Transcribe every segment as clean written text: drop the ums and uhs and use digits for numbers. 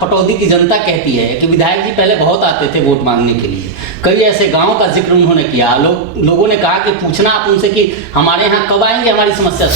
पटौदी की जनता कहती है कि विधायक जी पहले बहुत आते थे वोट मांगने के लिए। कई ऐसे गांव का जिक्र उन्होंने किया। लोगों ने कहा कि पूछना आप उनसे कि हमारे यहाँ कब आएंगे हमारी समस्या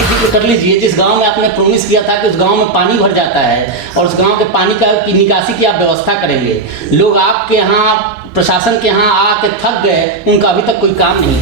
जिक्र कर लीजिए। जिस गांव में आपने प्रॉमिस किया था कि उस गांव में पानी भर जाता है और उस गांव के पानी की निकासी की आप व्यवस्था करेंगे। लोग आपके यहाँ प्रशासन के यहाँ आके थक गए, उनका अभी तक कोई काम नहीं।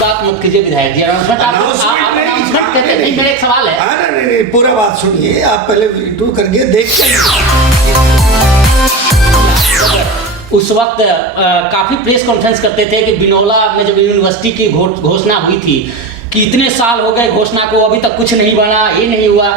बात मत कीजिए विधायक जी, अनाउंसमेंट कहते नहीं। मेरा एक सवाल है। नहीं, पूरा बात सुनिए आप, पहले वीडियो करके देखते। उस वक्त काफी प्रेस कॉन्फ्रेंस करते थे कि बिनौला में जब यूनिवर्सिटी की घोषणा हुई थी कि इतने साल हो गए घोषणा को, अभी तक कुछ नहीं बना, ये नहीं हुआ।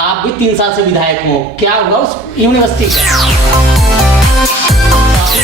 आप भी 3 साल से विधायक हो, क्या हुआ उस यूनिवर्सिटी का?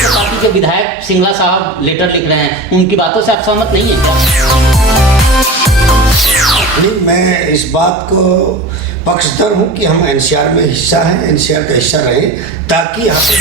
पार्टी के विधायक सिंगला साहब लेटर लिख रहे हैं, उनकी बातों से आप सहमत नहीं है क्या? नहीं, मैं इस बात को पक्षधर हूँ कि हम एनसीआर में हिस्सा हैं, एनसीआर का हिस्सा रहे, ताकि यहाँ पे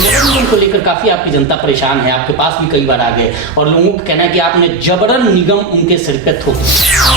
नगर निगम को लेकर काफी आपकी जनता परेशान है। आपके पास भी कई बार आ गए और लोगों का कहना है कि आपने जबरन निगम उनके सिर पे थोप दिया।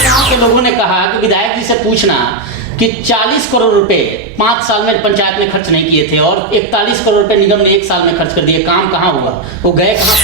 गाँव के लोगों ने कहा कि विधायक जी से पूछना कि 40 करोड़ रुपए 5 साल में पंचायत में खर्च नहीं किए थे और 41 करोड़ रुपए निगम ने 1 साल में खर्च कर दिए। काम कहाँ हुआ? वो गए कहाँ?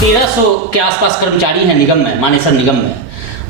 1300 के आसपास कर्मचारी हैं निगम में, मानेसर निगम में।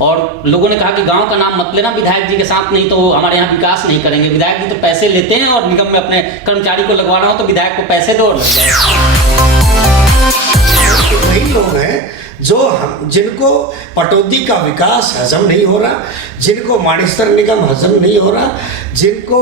और लोगों ने कहा कि गांव का नाम मत लेना विधायक जी के साथ, नहीं तो हमारे यहाँ विकास नहीं करेंगे। विधायक जी तो पैसे लेते हैं और निगम में अपने कर्मचारी को लगवाना हो तो विधायक को पैसे दो और लग जाए। वही लोग हैं जिनको पटौदी का विकास हजम नहीं हो रहा, जिनको मानेसर निगम हजम नहीं हो रहा, जिनको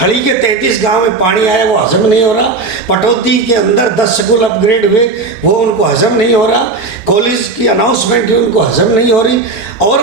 थड़ी के 33 गांव में पानी आया वो हजम नहीं हो रहा, पटौदी के अंदर 10 स्कूल अपग्रेड हुए वो उनको हजम नहीं हो रहा, कॉलेज की अनाउंसमेंट हुई उनको हजम नहीं हो रही, और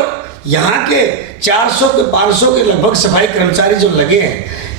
यहाँ के 400 के 500 के लगभग सफाई कर्मचारी जो लगे हैं,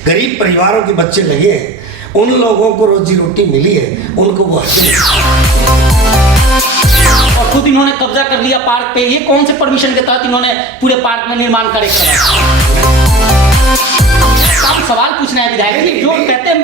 गरीब परिवारों के बच्चे लगे हैं, उन लोगों को रोजी रोटी मिली है, उनको वो और खुद इन्होंने कब्जा कर लिया पार्क पे। ये कौन से परमिशन के तहत इन्होंने पूरे पार्क में निर्माण कार्य करा? आप सवाल पूछना है विधायक जी, जो कहते हैं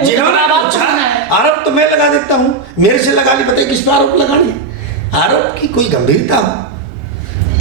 आरोप तो मैं लगा देता हूँ, मेरे से लगा ली, बताइए किस पर आरोप लगानी? आरोप की कोई गंभीरता हो?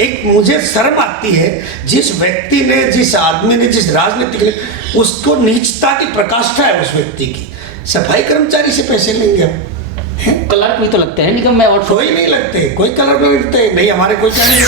एक मुझे शर्म आती है जिस व्यक्ति ने, जिस आदमी ने, जिस राजनीतिक ने, उसको नीचता की प्रकाष्ठा है उस व्यक्ति की। सफाई कर्मचारी से पैसे लेंगे हम? क्लर्क भी तो लगते हैं निगम में और कोई नहीं लगते, कोई क्लर्क नहीं लगते, नहीं हमारे कोई नहीं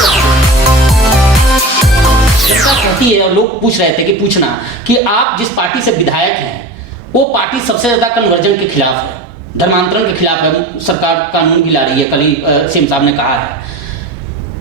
कहती है। और लोग पूछ रहे थे कि पूछना कि आप जिस पार्टी से विधायक हैं वो पार्टी सबसे ज्यादा कन्वर्जन के खिलाफ है, धर्मांतरण के खिलाफ है, सरकार कानून भी ला रही है, कल ही सीएम साहब ने कहा है।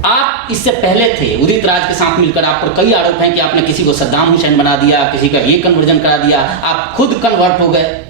आप इससे पहले थे उदित राज के साथ मिलकर, आप पर कई आरोप हैं कि आपने किसी को सद्दाम हुसैन बना दिया, किसी का ये कन्वर्जन करा दिया, आप खुद कन्वर्ट हो गए।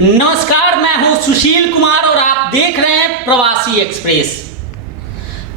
नमस्कार, मैं हूं सुशील कुमार और आप देख रहे हैं प्रवासी एक्सप्रेस।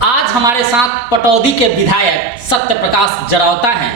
आज हमारे साथ पटौदी के विधायक सत्य प्रकाश जरावता हैं।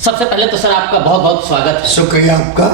सबसे पहले तो सर आपका बहुत बहुत स्वागत है। शुक्रिया आपका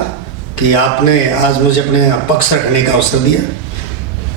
कि आपने आज मुझे अपने पक्ष रखने का अवसर दिया।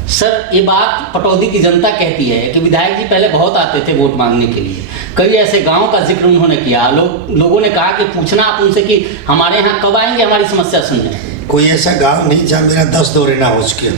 सर, ये बात पटौदी की जनता कहती है कि विधायक जी पहले बहुत आते थे वोट मांगने के लिए। कई ऐसे गांव का जिक्र उन्होंने किया। लोगों ने कहा कि पूछना आप उनसे कि हमारे यहाँ कब आएंगे हमारी समस्या सुनने। कोई ऐसा गांव नहीं जहाँ मेरा 10 दौरे ना हो चुके,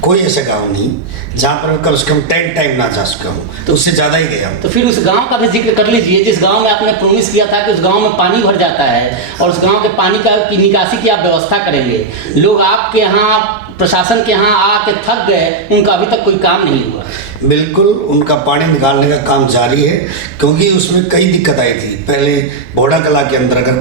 कोई ऐसा गांव नहीं जहाँ पर कम से कम 10 टाइम ना जा चुका हूँ, तो उससे ज़्यादा ही गया। तो फिर उस गांव का भी जिक्र कर लीजिए जिस गांव में आपने प्रॉमिस किया था कि उस गांव में पानी भर जाता है और उस गांव के पानी की निकासी की आप व्यवस्था करेंगे। लोग आपके यहाँ प्रशासन के यहाँ आके थक गए, उनका अभी तक कोई काम नहीं हुआ। बिल्कुल, उनका पानी निकालने का काम जारी है, क्योंकि उसमें कई दिक्कत आई थी। पहले बोड़ा कला के अंदर अगर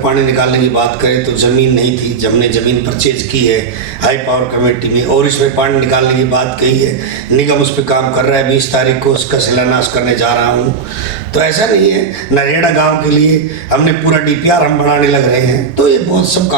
पानी निकालने की बात करें तो ज़मीन नहीं थी, हमने ज़मीन परचेज की है हाई पावर कमेटी में, और इसमें पानी निकालने की बात कही है। निगम उस पर काम कर रहा है, 20 तारीख को उसका शिलान्यास करने जा रहा हूँ। तो ऐसा नहीं है, नरेड़ा गाँव के लिए हमने पूरा DPR हम बनाने लग रहे हैं, तो ये बहुत सब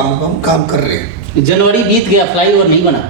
काम कर रहे हैं। जनवरी बीत गया, फ्लाईओवर नहीं बना।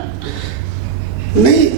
नहीं,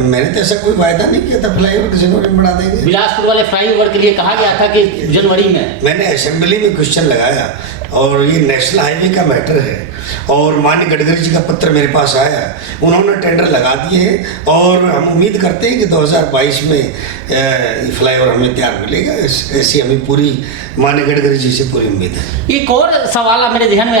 मैंने तो ऐसा कोई वायदा नहीं किया था फ्लाईओवर जनवरी में बना देंगे। बिलासपुर वाले फ्लाईओवर के लिए कहा गया था कि जनवरी में। मैंने असेंबली में क्वेश्चन लगाया और ये नेशनल हाईवे का मैटर है और माननीय गडकरी जी का पत्र मेरे पास आया, उन्होंने टेंडर लगा दिए हैं और हम उम्मीद करते हैं कि 2022 में ये फ्लाईओवर हमें तैयार मिलेगा। ऐसी हमें पूरी माननीय गडकरी जी से पूरी उम्मीद है। एक और सवाल मेरे ध्यान में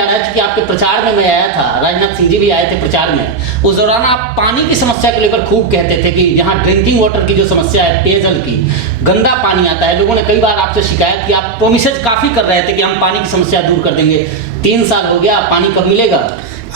आ रहा है कि आपके प्रचार में मैं आया था, राजनाथ सिंह जी भी आए थे प्रचार में, उस दौरान आप पानी की समस्या को लेकर खूब कहते थे कि यहाँ ड्रिंकिंग वाटर की जो समस्या है, पेयजल की, गंदा पानी आता है। लोगों ने कई बार आपसे शिकायत की, आप प्रोमिसेज काफ़ी कर रहे थे कि हम पानी की समस्या दूर कर देंगे। 3 साल हो गया, पानी कब मिलेगा?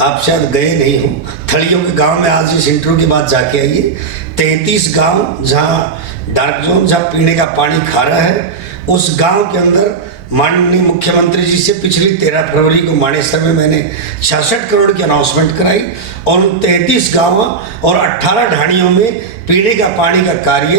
आप शायद गए नहीं हो थलियों के गांव में, आज इस इंटरव्यू के बाद जाके आइए। 33 गांव जहां डार्क जोन, जहां पीने का पानी खारा है, उस गांव के अंदर माननीय मुख्यमंत्री जी से पिछली 13 फरवरी को मानेसर में मैंने 66 करोड़ की अनाउंसमेंट कराई और उन 33 गाँव और 18 ढाणियों में पीने का पानी का कार्य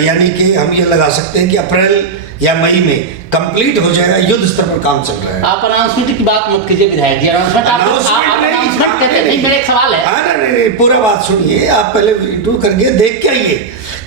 यानी कि हम ये लगा सकते हैं कि अप्रैल या मई में कंप्लीट हो जाएगा। युद्ध स्तर पर काम चल रहा है। आप अनाउंसमेंट की बात मत कीजिए विधायक जी, अनाउंसमेंट कहते नहीं। मेरा एक सवाल है। हाँ नहीं, पूरा बात सुनिए। आप पहले इंटरव्यू करके देख के आइए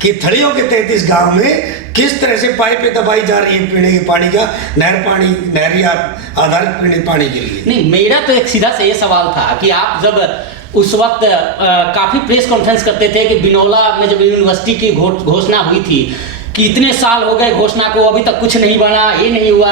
कि थड़ियों के 33 गांव में किस तरह से पाइपें दबाई जा रही है पीने के पानी का, नहरी आधारित पीने पानी के लिए। नहीं, मेरा तो एक सीधा से ये सवाल था कि आप जब उस वक्त काफ़ी प्रेस कॉन्फ्रेंस करते थे कि बिनौला में जब यूनिवर्सिटी की घोषणा हुई थी कि इतने साल हो गए घोषणा को, अभी तक कुछ नहीं बना, ये नहीं हुआ।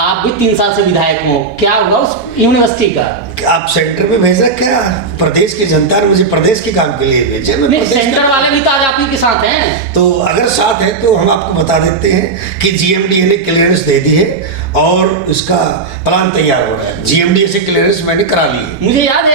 आप भी 3 साल से विधायक हो, क्या हुआ उस यूनिवर्सिटी का? आप सेंटर में भेजा क्या? प्रदेश की जनता ने मुझे प्रदेश के काम के लिए भेजे। सेंटर वाले भी तो आज आप ही के साथ हैं। तो अगर साथ है तो हम आपको बता देते हैं कि जीएमडीए ने क्लियरेंस दे दी है और इसका प्लान तैयार हो रहा है। जीएमडीए से क्लियरेंस मैंने करा ली है। मुझे याद है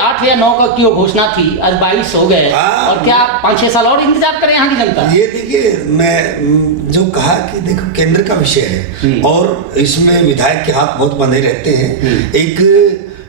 8 या 9 का की घोषणा थी, आज 22 हो गए और क्या 5-6 साल और इंतजार करें यहाँ की जनता? ये देखिए, मैं जो कहा कि देखो केंद्र का विषय है और इसमें विधायक के हाथ बहुत बंधे रहते हैं। एक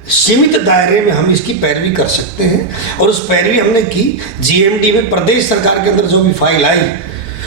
सीमित दायरे में हम इसकी पैरवी कर सकते हैं और उस पैरवी हमने की। जीएमडी में प्रदेश सरकार के अंदर जो भी फाइल आई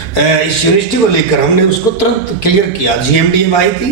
इस यूनिवर्सिटी को लेकर, हमने उसको तुरंत क्लियर किया। जीएमडी में आई थी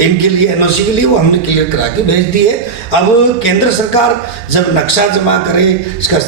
इनके लिए, एनओसी के लिए, वो हमने क्लियर करा के भेज दी है। अब केंद्र सरकार जब नक्शा जमा करे, इसका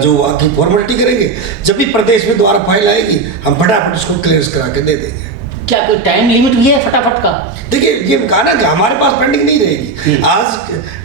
जो आगे फॉर्मेलिटी करेंगे, जब भी प्रदेश में दोबारा फाइल आएगी हम फटाफट उसको क्लियर करा के दे देंगे। क्या कोई टाइम लिमिट भी है फटाफट का? देखिए, ये कहा ना कि हमारे पास पेंडिंग नहीं रहेगी। आज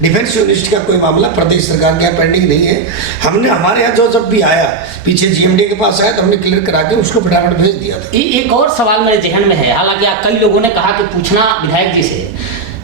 डिफेंस यूनिवर्सिटी का कोई मामला प्रदेश सरकार के यहाँ पेंडिंग नहीं है। हमने हमारे यहाँ जो जब भी आया, पीछे जीएमडी के पास आया तो हमने क्लियर करा के उसको फटाफट भेज दिया था। एक और सवाल मेरे जहन में है, हालांकि आप कई लोगों ने कहा कि पूछना विधायक जी से।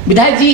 विधायक जी,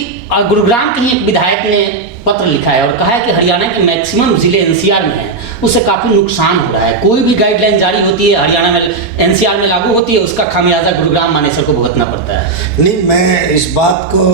गुरुग्राम के ही एक विधायक ने पत्र लिखा है और कहा है कि हरियाणा के मैक्सिमम जिले एनसीआर में हैं, उससे काफ़ी नुकसान हो रहा है। कोई भी गाइडलाइन जारी होती है हरियाणा में, एनसीआर में लागू होती है, उसका खामियाजा गुरुग्राम मानेसर को भुगतना पड़ता है। नहीं, मैं इस बात को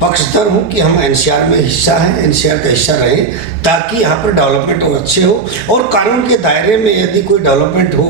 पक्षधर हूँ कि हम एनसीआर में हिस्सा हैं, एनसीआर का हिस्सा रहें, ताकि यहाँ पर डेवलपमेंट और अच्छे हो और कानून के दायरे में यदि कोई डेवलपमेंट हो,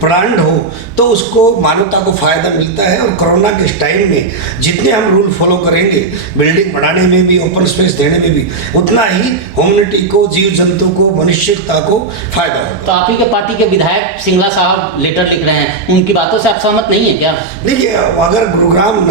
प्लान्ड हो, तो उसको मानवता को फ़ायदा मिलता है। और कोरोना के इस टाइम में जितने हम रूल फॉलो करेंगे, बिल्डिंग बनाने में भी, ओपन स्पेस देने में भी, उतना ही ह्यूमनिटी को, जीव जंतु को, मनुष्यता को फायदा होगा। तो आप ही के पार्टी के विधायक सिंगला साहब लेटर लिख रहे हैं, उनकी बातों से आप सहमत नहीं है क्या? देखिए, अगर गुरुग्राम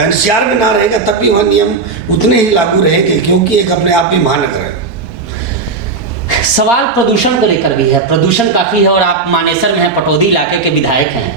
एनसीआर में ना रहेगा तब भी वह नियम उतने ही लागू रहेंगे, क्योंकि एक अपने आप ही महानगर है। सवाल प्रदूषण को लेकर भी है, प्रदूषण काफ़ी है और आप मानेसर में हैं, पटौदी इलाके के विधायक हैं।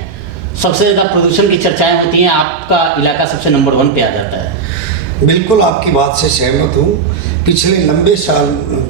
सबसे ज़्यादा प्रदूषण की चर्चाएं होती हैं, आपका इलाका सबसे नंबर 1 पे आ जाता है। बिल्कुल आपकी बात से सहमत हूँ। पिछले लंबे साल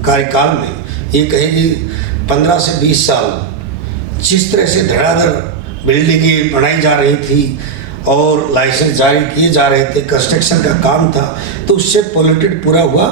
कार्यकाल में, ये कहेगी 15 से 20 साल, जिस तरह से धड़ाधड़ बिल्डिंगें बनाई जा रही थी और लाइसेंस जारी किए जा रहे थे, कंस्ट्रक्शन का काम था, तो उससे पोल्यूटेड पूरा हुआ।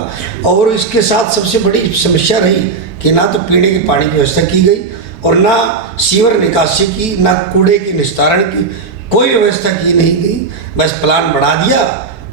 और इसके साथ सबसे बड़ी समस्या रही कि ना तो पीने के पानी की व्यवस्था की गई और ना सीवर निकासी की, ना कूड़े के निस्तारण की कोई व्यवस्था की नहीं गई। बस प्लान बना दिया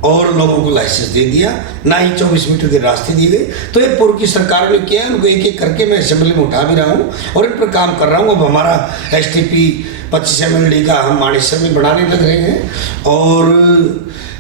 और लोगों को लाइसेंस दे दिया, ना ही 24 मीटर के रास्ते दिए गए। तो ये पूर्व की सरकार ने किया है, उनको एक एक करके मैं असेंबली में उठा भी रहा हूँ और इन पर काम कर रहा हूँ। अब हमारा STP 25 MLD का हम मानेसर में बनाने लग रहे हैं और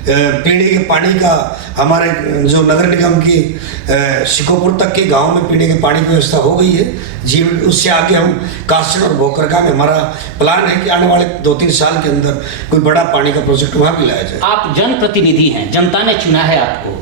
पीने के पानी का हमारे जो नगर निगम के शिकोपुर तक के गांव में पीने के पानी की व्यवस्था हो गई है जी। उससे आगे हम कासन और भोकरगा में हमारा प्लान है कि आने वाले 2-3 साल के अंदर कोई बड़ा पानी का प्रोजेक्ट वहाँ भी लाया जाए। आप जनप्रतिनिधि हैं, जनता ने चुना है आपको,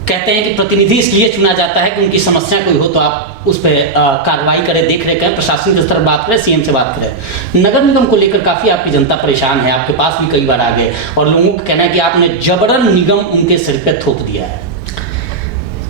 कहते हैं कि प्रतिनिधि इसलिए चुना जाता है कि उनकी समस्या कोई हो तो आप उस पर कार्रवाई करें, देख रेख करें, प्रशासन के स्तर पर बात करें, सीएम से बात करें। नगर निगम को लेकर काफ़ी आपकी जनता परेशान है, आपके पास भी कई बार आ गए और लोगों का कहना है कि आपने जबरन निगम उनके सिर पर थोप दिया है।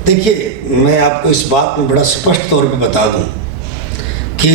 देखिए, मैं आपको इस बात में बड़ा स्पष्ट तौर पे बता दूं कि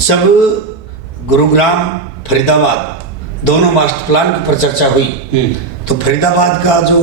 जब गुरुग्राम फरीदाबाद दोनों मास्टर प्लान की पर चर्चा हुई तो फरीदाबाद का जो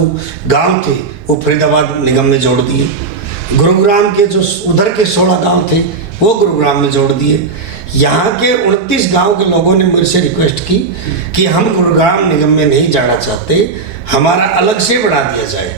गांव थे वो फरीदाबाद निगम में जोड़ दिए, गुरुग्राम के जो उधर के 16 गांव थे वो गुरुग्राम में जोड़ दिए। यहाँ के 29 गांव के लोगों ने मेरे से रिक्वेस्ट की कि हम गुरुग्राम निगम में नहीं जाना चाहते, हमारा अलग से बढ़ा दिया जाए।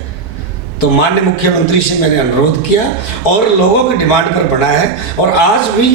तो माननीय मुख्यमंत्री से मैंने अनुरोध किया और लोगों की डिमांड पर बना है। और आज भी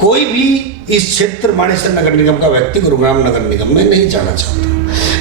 कोई भी इस क्षेत्र मानेसर नगर निगम का व्यक्ति गुरुग्राम नगर निगम में नहीं जाना चाहता।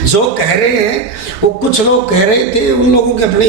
जो कह रहे हैं वो कुछ लोग कह रहे थे, उन लोगों की अपनी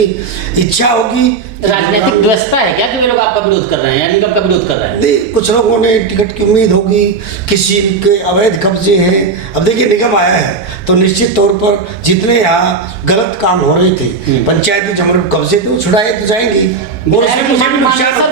इच्छा होगी। राजनीतिक व्यवस्था है क्या कि वे लोग आपका विरोध कर रहे हैं या निगम का विरोध कर रहे हैं? नहीं, कुछ लोगों ने टिकट की उम्मीद होगी, किसी के अवैध कब्जे हैं। अब देखिए, निगम आया है तो निश्चित तौर पर जितने यहाँ गलत काम हो रहे थे, पंचायती जमर कब्जे थे, वो छुड़ाए तो जाएंगी।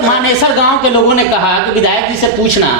मानेसर गांव के लोगों ने कहा कि विधायक जी से पूछना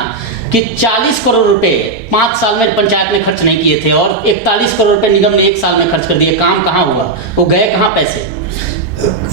कि 40 करोड़ रुपए 5 साल में पंचायत में खर्च नहीं किए थे और 41 करोड़ रुपए निगम ने 1 साल में खर्च कर दिए, काम कहाँ हुआ, वो गए कहाँ पैसे?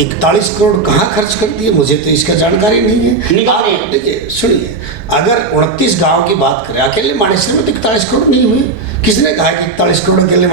41 करोड़ कहाँ खर्च कर दिए, मुझे तो इसका जानकारी नहीं है। आप देखिए, सुनिए, अगर 29 गांव की बात करें, अकेले मानेसर में तो 41 करोड़ नहीं हुए। किसने कहा कि 41 करोड़ अकेले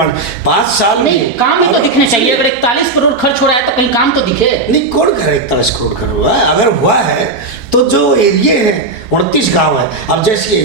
5 साल में? नहीं, काम भी तो दिखने चाहिए। अगर 41 करोड़ खर्च हो रहा है तो कहीं काम तो दिखे। नहीं, कौन कह रहा है 41 करोड़ खर्च हुआ है? अगर हुआ है तो जो एरिया है 29 गांव है, अब जैसे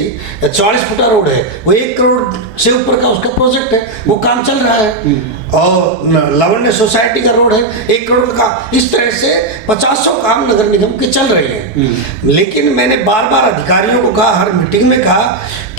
44 फुटा रोड है, वो 1 करोड़ से ऊपर का उसका प्रोजेक्ट है, वो काम चल रहा है। और लावण्य सोसाइटी का रोड है 1 करोड़ का। इस तरह से 50 काम नगर निगम के चल रहे हैं। लेकिन मैंने बार बार अधिकारियों को कहा, हर मीटिंग में कहा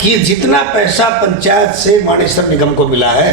कि जितना पैसा पंचायत से मानेसर निगम को मिला है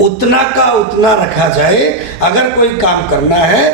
उतना का उतना रखा जाए। अगर कोई काम करना है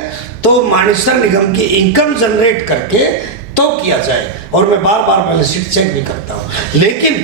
तो मानेसर निगम की इनकम जनरेट करके तो किया जाए। और मैं बार बार बैलेंस शीट चेक भी करता हूँ। लेकिन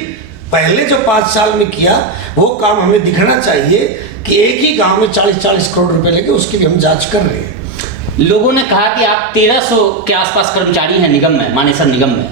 पहले जो 5 साल में किया वो काम हमें दिखना चाहिए कि एक ही गांव में 40-40 करोड़ रुपए लेके उसकी भी हम जांच कर रहे हैं। लोगों ने कहा कि आप 1300 के आसपास कर्मचारी हैं निगम में, मानेसर निगम में,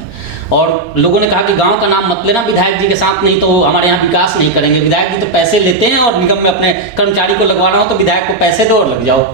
और लोगों ने कहा कि गांव का नाम मत लेना विधायक जी के साथ, नहीं तो हमारे यहाँ विकास नहीं करेंगे। विधायक जी तो पैसे लेते हैं और निगम में अपने कर्मचारी को लगवाना हो तो विधायक को पैसे दो और लग जाओ।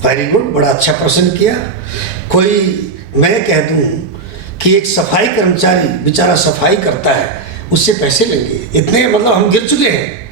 वेरी गुड, बड़ा अच्छा प्रश्न किया। कोई मैं कह दूं कि एक सफाई कर्मचारी बेचारा सफाई करता है, उससे पैसे लेंगे? इतने मतलब हम गिर चुके हैं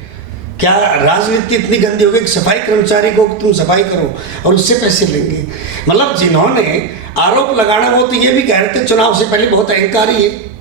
क्या? राजनीति इतनी गंदी हो गई कि सफाई कर्मचारी को तुम सफाई करो और उससे पैसे लेंगे? मतलब जिन्होंने आरोप लगाना, वो तो ये भी कह रहे थे चुनाव से पहले बहुत अहंकारी है।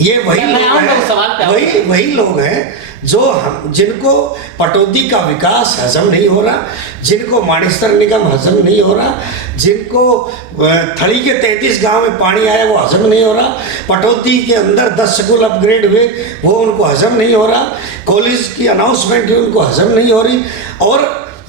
ये वही लोग हैं जो जिनको पटौदी का विकास हजम नहीं हो रहा, जिनको मानेसर निगम हजम नहीं हो रहा, जिनको थली के 33 गांव में पानी आया वो हजम नहीं हो रहा, पटौदी के अंदर 10 स्कूल अपग्रेड हुए वो उनको हजम नहीं हो रहा, कॉलेज की अनाउंसमेंट हुई उनको हजम नहीं हो रही। और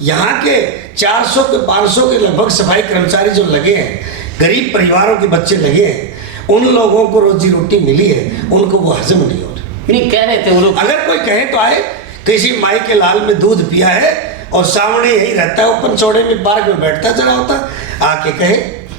यहाँ के 400 के 500 के लगभग सफाई कर्मचारी जो लगे हैं, गरीब परिवारों के बच्चे लगे हैं, उन लोगों को रोजी रोटी मिली है, उनको वो हजम नहीं हो रहा। नहीं कह रहे थे वो लोग, अगर कोई कहे तो आए, किसी माई के लाल में दूध पिया है और सामने यही रहता है, वो पंचौड़े में पार्क में बैठता चला होता, आके कहे।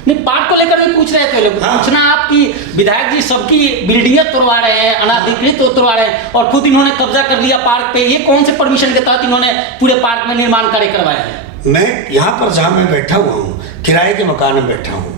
नहीं, पार्क को लेकर भी पूछ रहे थे लोग। हाँ। पूछना आपकी विधायक जी सबकी बिल्डिंगें तोड़वा रहे हैं, अनाधिकृत तोड़वा रहे हैं और खुद इन्होंने कब्जा कर लिया पार्क पे। ये कौन से परमिशन के तहत इन्होंने पूरे पार्क में निर्माण कार्य करवाए हैं? मैं यहाँ पर जहाँ मैं बैठा हुआ हूँ, किराए के मकान में बैठा हूँ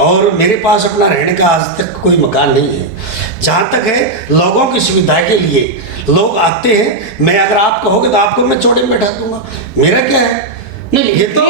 और मेरे पास अपना रहने का आज तक कोई मकान नहीं है। जहाँ तक है लोगों की सुविधा के लिए लोग आते हैं, मैं अगर आप कहोगे तो आपको मैं चौड़े में बैठा दूंगा, मेरा क्या है? नहीं, ये तो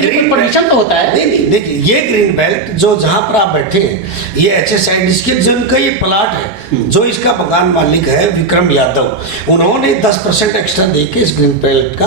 ग्रीन परमिशन तो होता है। नहीं, देखिए ये ग्रीन बेल्ट जो जहाँ पर आप बैठे हैं, ये HSID इसके जिनका ये प्लाट है, जो इसका मकान मालिक है विक्रम यादव, उन्होंने 10% एक्स्ट्रा दे के इस ग्रीन बेल्ट का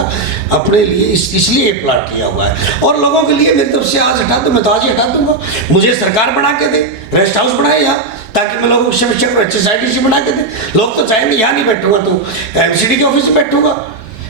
अपने लिए इसलिए ये प्लाट लिया हुआ है। और लोगों के लिए मेरी तरफ से आज हटा दो, मैं तो आज ही हटा दूंगा। मुझे सरकार बना के दे, रेस्ट हाउस बनाए यहाँ, ताकि मैं लोगों की समस्या को HSID से बना के दे। लोग तो चाहेंगे यहाँ नहीं बैठूंगा तो MCD के ऑफिस में बैठूंगा,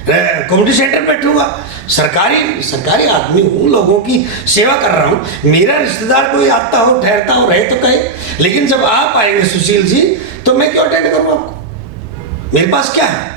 कम्युनिटी सेंटर में बैठूंगा। सरकारी आदमी हूँ, लोगों की सेवा कर रहा हूँ। मेरा रिश्तेदार कोई आता हो, ठहरता हो, रहे तो कहे, लेकिन जब आप आएंगे सुशील जी तो मैं क्यों अटेंड करूँ आपको? मेरे पास क्या है?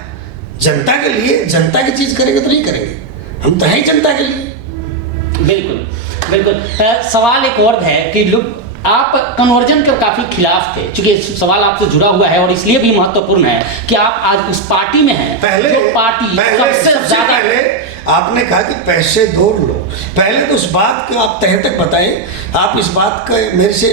जनता के लिए, जनता की चीज़ करेंगे तो नहीं करेंगे, हम तो हैं जनता के लिए। बिल्कुल बिल्कुल। सवाल एक और है कि लोग आप कन्वर्जन के काफी खिलाफ थे, क्योंकि सवाल आपसे जुड़ा हुआ है और इसलिए भी महत्वपूर्ण है कि आप आज उस पार्टी में हैं जो पार्टी सबसे ज्यादा। पहले आपने कहा कि पैसे दो लो, पहले तो उस बात को आप तह तक बताएं। आप इस बात का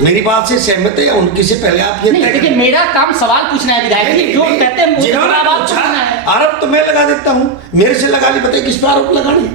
मेरी बात से सहमत है या उनकी से? पहले आप ये नहीं, देखिए मेरा काम सवाल पूछना है विधायक जी, जो कहते हैं मुझे पूछना है। आरोप तो मैं लगा देता हूँ, मेरे से लगा ली, बताइए किस पर आरोप लगाने?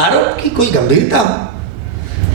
आरोप की कोई गंभीरता हो?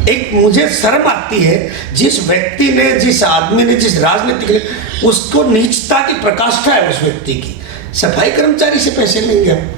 एक मुझे शर्म आती है जिस व्यक्ति ने, जिस आदमी ने, जिस राजनीतिक ने, उसको नीचता की प्रकाष्ठा है उस व्यक्ति की। सफाई कर्मचारी से पैसे लेंगे हम?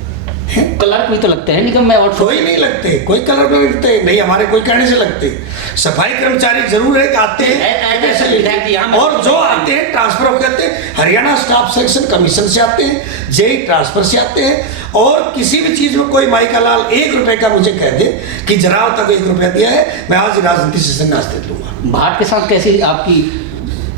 क्लर्क भी तो लगते हैं निगम में, और कोई नहीं लगते, कोई क्लर्क नहीं लगते, नहीं हमारे कोई कहने से लगते। सफाई कर्मचारी जरूर है कि आते हैं, और जो आते हैं ट्रांसफर हो जाते हैं, हरियाणा स्टाफ सिलेक्शन कमीशन से आते हैं, जेई ट्रांसफर से आते हैं। और किसी भी चीज में कोई माई का लाल 1 रुपए का मुझे कह दे कि जरा तक 1 रुपया दिया है, मैं आज राजनीति से संन्यास दे लूंगा। भाट के साथ कैसी आपकी?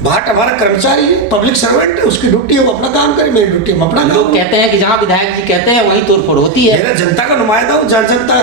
भाट हमारा कर्मचारी है, पब्लिक सर्वेंट है, उसकी ड्यूटी है वो अपना काम करे, मेरी ड्यूटी है अपना काम। लोग कहते हैं कि जहां विधायक जी कहते हैं वहीं तोड़फोड़ होती है। मेरा जनता का नुमाइंदा हूँ, जनता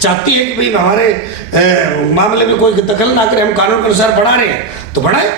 चाहती है कि भाई हमारे मामले में कोई दखल ना करे, हम कानून के अनुसार बढ़ा रहे हैं तो बढ़ाए।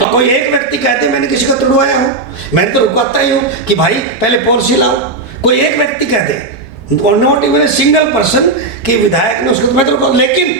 कोई एक व्यक्ति कहते मैंने किसी को तुड़वाया हूँ, मैंने तो रुकवाता ही हूँ कि भाई पहले पॉलिसी लाओ। कोई एक व्यक्ति कहते और not even a single person कि विधायक ने उसको, मैं तो रुकवा। लेकिन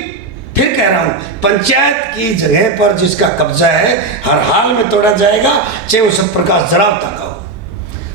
फिर कह रहा हूं, पंचायत की जगह पर जिसका कब्जा है हर हाल में तोड़ा जाएगा, चाहे वो सत्यप्रकाश जराव तक हो।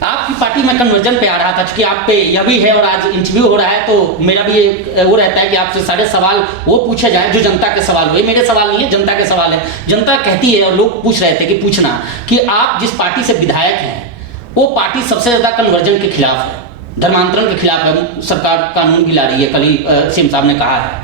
आपकी पार्टी में कन्वर्जन पे आ रहा था, क्योंकि आप पे यह भी है और आज इंटरव्यू हो रहा है, तो मेरा भी वो रहता है कि आपसे सारे सवाल वो पूछे जाएं जो जनता के सवाल हुए। मेरे सवाल नहीं है, जनता के सवाल है। जनता कहती है और लोग पूछ रहे थे कि पूछना कि आप जिस पार्टी से विधायक हैं वो पार्टी सबसे ज्यादा कन्वर्जन के खिलाफ है, धर्मांतरण के खिलाफ है, सरकार कानून भी ला रही है, कल ही सीएम साहब ने कहा है।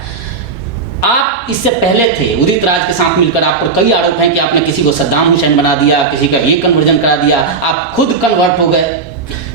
आप इससे पहले थे उदित राज के साथ मिलकर, आप पर कई आरोप हैं कि आपने किसी को सद्दाम हुसैन बना दिया, किसी का ये कन्वर्जन करा दिया, आप खुद कन्वर्ट हो गए।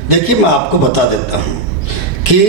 देखिए मैं आपको बता देता हूँ कि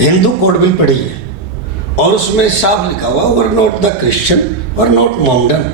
हिंदू कोड बिल पढ़ी है और उसमें साफ लिखा हुआ were not the Christian were not Mohammedan,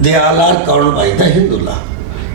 they all are count by the Hindu law.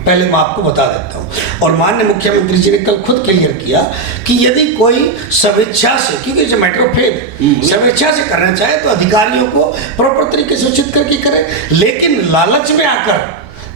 पहले मैं आपको बता देता हूँ। और माननीय मुख्यमंत्री जी ने कल खुद क्लियर किया कि यदि कोई स्वेच्छा से, क्योंकि जो मैटर ऑफ फेथ, स्वेच्छा से करना चाहे तो अधिकारियों को प्रॉपर तरीके से उचित करके करे, लेकिन लालच में आकर,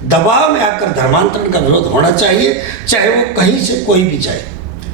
दबाव में आकर धर्मांतरण का विरोध होना चाहिए, चाहे वो कहीं से कोई भी जाए।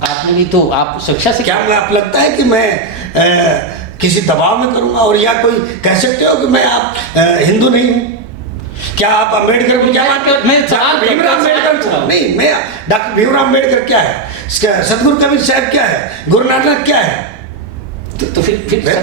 आपने भी तो, आप शिक्षा से क्या मैं, आप लगता है कि मैं किसी दबाव में करूँगा? और या कोई कह सकते हो कि मैं आप हिंदू नहीं हूँ? क्या आप अम्बेडकर को क्या मानते हो? भीमराव अम्बेडकर नहीं, मैं डॉक्टर भीमराव अम्बेडकर क्या है, सतगुरु कबीर साहब क्या है, गुरु नानक क्या है? तो फिर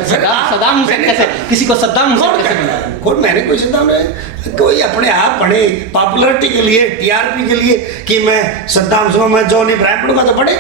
सद्दाम हुसैन कैसे, किसी को सद्दाम हुसैन कैसे बनाया? कोई, मैंने कोई सद्दाम नहीं, कोई अपने आप बने पॉपुलरिटी के लिए, टीआरपी के लिए कि मैं सद्दाम हुसैन, मैं जॉन इब्राहिम पढ़ूंगा तो पढ़े,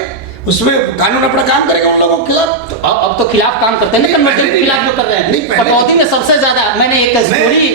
उसमें कानून अपना काम करेगा उन लोगों के खिलाफ। तो अब तो खिलाफ काम करते हैं ना, कन्वर्जन के खिलाफ जो कर रहे हैं। पटौदी में सबसे ज्यादा, मैंने एक स्टोरी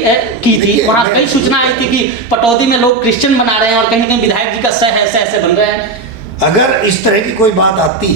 की थी, वहां कई सूचना आई थी कि पटौदी में लोग क्रिश्चियन बना रहे हैं और कहीं ना कहीं विधायक जी का सह ऐसे बन रहे हैं। अगर इस तरह की कोई बात आती,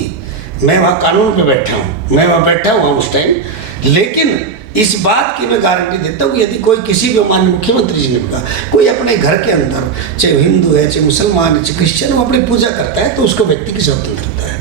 मैं वहाँ कानून पे बैठा हूँ, मैं वहाँ बैठा हुआ उस टाइम, लेकिन इस बात की मैं गारंटी देता हूँ कि यदि कोई किसी भी, माननीय मुख्यमंत्री जी ने कहा, कोई अपने घर के अंदर चाहे हिंदू है, चाहे मुसलमान है, चाहे क्रिश्चियन, वो अपनी पूजा करता है तो उसको व्यक्ति की स्वतंत्रता है।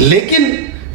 लेकिन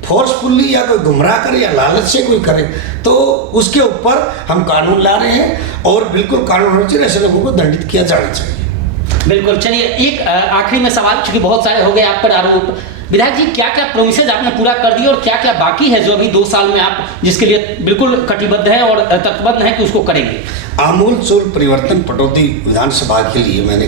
फोर्सफुल्ली या कोई गुमराह करे या लालच से कोई करे तो उसके ऊपर हम कानून ला रहे हैं और बिल्कुल कानून होना चाहिए, ऐसे लोगों को दंडित किया जाना चाहिए। बिल्कुल। चलिए एक आखिरी में सवाल, चूंकि बहुत सारे हो गए आप पर आरोप, विधायक जी क्या क्या प्रोमिसेज आपने पूरा कर दिए और क्या क्या बाकी है जो अभी 2 साल में आप जिसके लिए बिल्कुल कटिबद्ध है और तत्पबद्ध है कि उसको करेंगे? आमूल चूल परिवर्तन पटौदी विधानसभा के लिए मैंने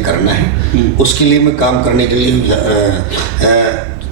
करना है। उसके लिए मैं काम करने के लिए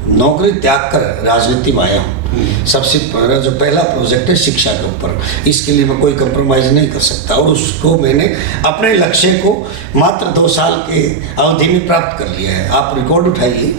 नौकरी त्याग कर राजनीति में आया हूँ। सबसे पहला जो पहला प्रोजेक्ट है शिक्षा के ऊपर, इसके लिए मैं कोई कंप्रोमाइज़ नहीं कर सकता और उसको मैंने अपने लक्ष्य को मात्र 2 साल के अवधि में प्राप्त कर लिया है। आप रिकॉर्ड उठाइए,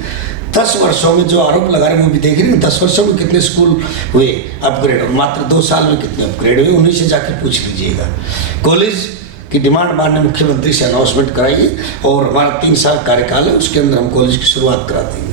10 वर्षों में जो आरोप लगा रहे हैं वो भी देख रहे हैं, 10 वर्षों में कितने स्कूल हुए अपग्रेड और मात्र 2 साल में कितने अपग्रेड हुए, उन्हीं से जाकर पूछ लीजिएगा। कॉलेज की डिमांड माननीय मुख्यमंत्री से अनाउंसमेंट कराइए और हमारा 3 साल कार्यकाल है, उसके अंदर हम कॉलेज की शुरुआत करा देंगे।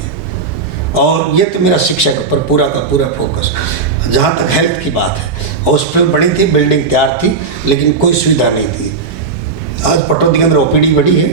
और ये तो मेरा शिक्षा के ऊपर पूरा का पूरा फोकस। जहाँ तक हेल्थ की बात है, हॉस्पिटल बनी थी, बिल्डिंग तैयार थी, लेकिन कोई सुविधा नहीं थी। आज पटौदी के अंदर ओपीडी बढ़ी है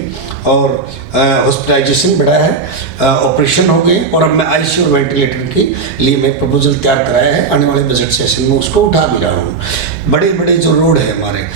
और हॉस्पिटलाइजेशन बढ़ा है, ऑपरेशन हो गए और अब मैं आईसीयू और वेंटिलेटर के लिए मैं प्रपोजल तैयार कराया है। आने वाले बजट सेशन में उसको उठा भी रहा हूँ। बड़े बड़े जो रोड है हमारे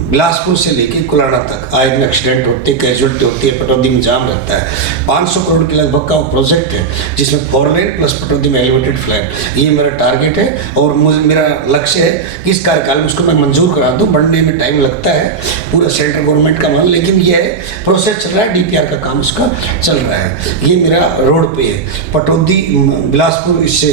बिलासपुर से लेके कुलाना तक आए दिन एक्सीडेंट होते, कैजुअलिटी होती है, पटौदी में जाम रहता है। 500 करोड़ के लगभग का वो प्रोजेक्ट है जिसमें 4 लेन प्लस पटौदी में एलिवेटेड फ्लैट, ये मेरा टारगेट है और मेरा लक्ष्य है कि इस कार्यकाल में उसको मैं मंजूर करा दूं। बनने में टाइम लगता है, पूरा सेंट्रल गवर्नमेंट का माल, लेकिन ये है प्रोसेस चल रहा है, डीपीआर का काम उसका चल रहा है। ये मेरा रोड पे है पटौदी बिलासपुर, इससे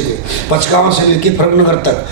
पचकावा से लेके फरकनगर तक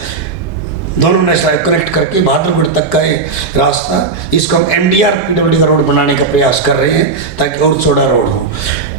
दोनों नेशनल हाईवे कनेक्ट करके बहादुरगढ़ तक का ये रास्ता, इसको हम एमडीआर पीडब्ल्यूडी का रोड बनाने का प्रयास कर रहे हैं ताकि और चौड़ा रोड हो।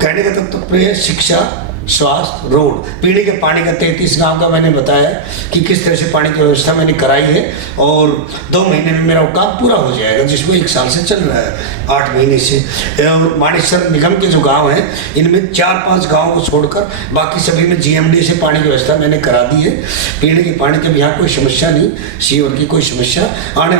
कहने का तात्पर्य शिक्षा, स्वास्थ्य, रोड, पीने के पानी का 33 गांव का मैंने बताया कि किस तरह से पानी की व्यवस्था मैंने कराई है और 2 महीने में मेरा वो काम पूरा हो जाएगा, जिसमें 1 साल से चल रहा है, 8 महीने से। और मानेसर निगम के जो गांव हैं इनमें 4-5 गाँव को छोड़कर बाकी सभी में जीएमडी से पानी की व्यवस्था मैंने करा दी है। पीने के पानी की भी यहाँ कोई समस्या नहीं, सीवर की कोई समस्या, आने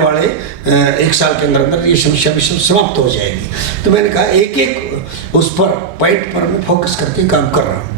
वाले 1 साल के अंदर अंदर ये समस्या भी समाप्त हो जाएगी। तो मैंने कहा एक उस पर पॉइंट पर मैं फोकस करके काम कर रहा हूँ।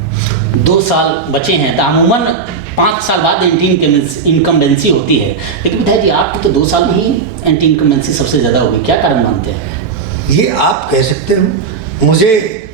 2 साल बचे हैं तो अमूमन 5 साल बाद एंटी इनकम्बेंसी होती है, लेकिन विधायक जी आपकी तो 2 साल में ही एंटी इनकम्बेंसी सबसे ज़्यादा होगी, क्या कारण मानते हैं? ये आप कह सकते हो,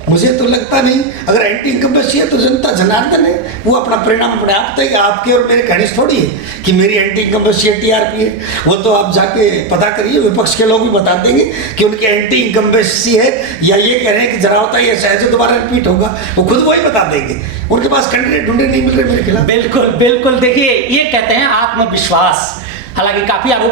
मुझे तो लगता नहीं। अगर एंटी इनकम्बेंसी है तो जनता जनार्दन है, वो अपना परिणाम अपने आप तय। आपके और मेरे कहने से थोड़ी है कि मेरी एंटी इनकम्बेंसी है, टीआरपी है। वो तो आप जाके पता करिए, विपक्ष के लोग भी बता देंगे कि उनकी एंटी इनकम्बेंसी है या ये कह रहे हैं कि जरावता या सहज दोबारा रिपीट होगा, वो खुद वही बता देंगे। उनके पास कैंडिडेट ढूंढे नहीं मिल रहे मेरे खिलाफ। बिल्कुल बिल्कुल, देखिए ये कहते हैं आत्मविश्वास। हालांकि काफी आरोप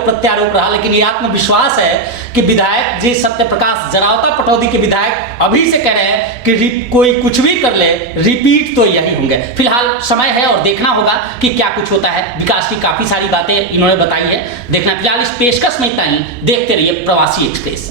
प्रत्यारोप रहा, लेकिन ये आत्मविश्वास है कि विधायक जी सत्य प्रकाश जरावता पटौदी के विधायक अभी से कह रहे हैं कि कोई कुछ भी कर ले रिपीट तो यही होंगे। फिलहाल समय है और देखना होगा कि क्या कुछ होता है। विकास की काफी सारी बातें इन्होंने बताई है, देखना। फिलहाल इस पेशकश में इतना ही। देखते रहिए प्रवासी एक्सप्रेस।